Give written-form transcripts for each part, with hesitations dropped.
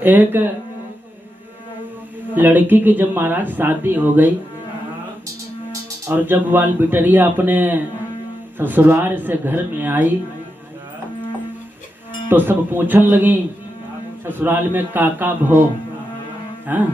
एक लड़की की जब महाराज शादी हो गई और जब बाल बिटरिया अपने ससुराल से घर में आई तो सब पूछने लगी ससुराल में काका भो। हाँ?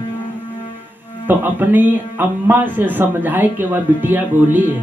तो अपनी अम्मा से समझाए कि वह बिटिया बोली है,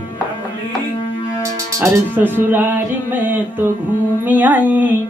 अरे ससुराल में तो घूम आई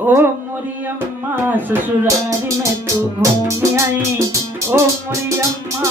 ओ मोरी अम्मा, ससुराल में तो घूम आई ओ मोरी अम्मा।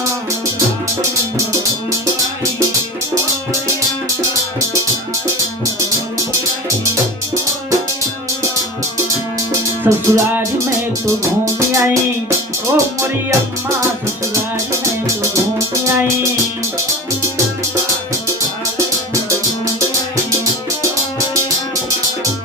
ससुराल में तो घूम आई ओ मोरी अम्मा, ससुराल में तो घूम आई।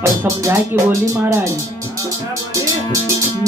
और समझाए कि बोली महाराज,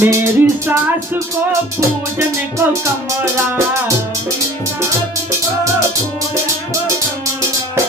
मेरी सास को पूजन को कमरा,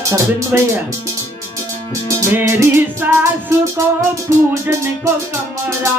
सरविंद भैया, मेरी सास को पूजन को कमरा,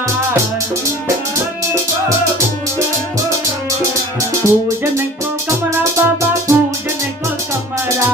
पूजन को कमरा बाबा, पूजन को कमरा।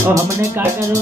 और हमने क्या करो,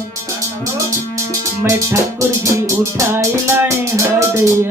मैं ठाकुर जी उठाई लाए हृदय,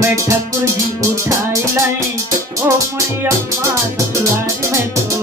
मैं ठाकुर जी उठाई लाए ओ मोरी अम्मा, ससुराल में तो।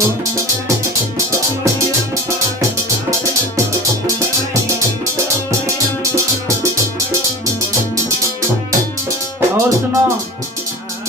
और सुनो,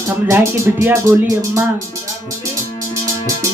समझाए कि बिटिया बोली अम्मा,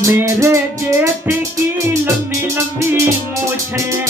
मेरे जेठ की लंबी लंबी मूछें,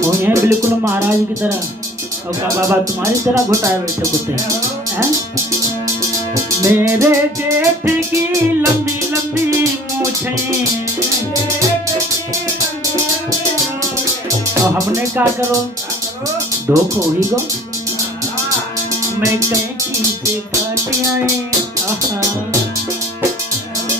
वो है बिल्कुल महाराज की तरह। और का बाबा तुम्हारी तरह घुटाए बैठे कुत्ते हैं? मेरे जेठ की लंबी लंबी मूछें, और हमने क्या करो, धोखो ही गो, मैं कैंची से काट आई,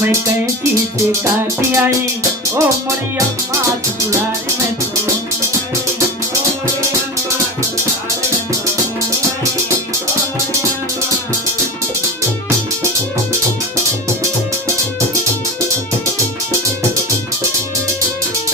मैं कैंची से काट आई ओ मोरी अम्मा, ससुराल में तो।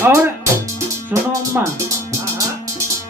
और सुनो अम्मा,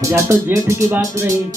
या तो जेठ की बात रही,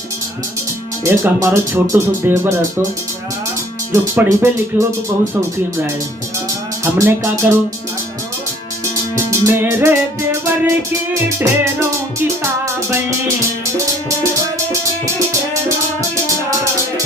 एक हमारा छोटू सो देवर है तो जो पढ़ी पे लिखे हो तो बहुत शौकीन रहे। हमने क्या करो, मेरे देवर की ढेरों किताबें,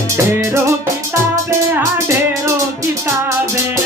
ढेरों किताबें, हाँ ढेरों किताबें।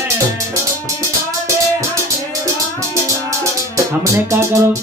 हमने क्या करो,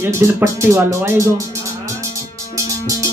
एक दिन पट्टी वालों आएगो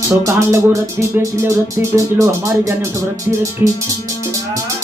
तो कहाँ लगो रद्दी बेच लो, रद्दी बेच लो, हमारे जाने सब रद्दी रखी।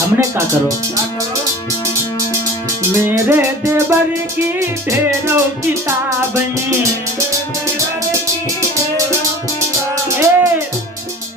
हमने क्या करो, मेरे देवर की ढेरों किताबें,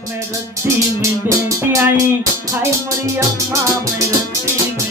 मैं रद्दी में बेच आई, हाय मोरी अम्मा, मैं रद्दी में।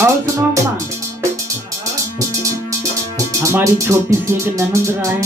और सुनो अम्मा, हमारी छोटी सी एक ननंद रहा है,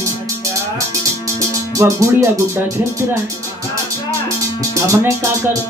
वह गुड़िया गुड्डा खेलती रहा है। हमने क्या करो,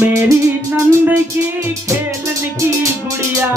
मेरी नंद की खेलन की गुड़िया,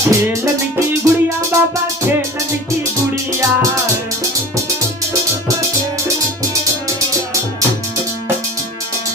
खेलन की गुड़िया बाबा, खेलन की गुड़िया।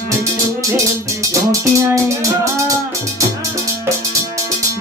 मैं चूल्हे में झोंकी आई, हाँ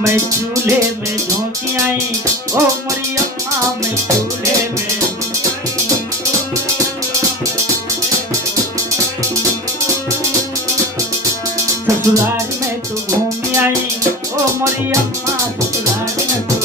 मैं चूल्हे में झोंकी आई ओ मोरी अम्मा, मैं चूल्हे में। ससुराल में तो घूम आई ओ मोरी अम्मा, ससुराल में तो,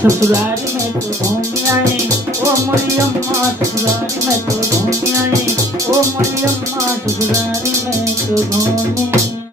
ससुराल में तो घूम आई ओ मोरी अम्मा, ससुराल में तो घूम आई ओ मोरी अम्मा, ससुराल में तो घूम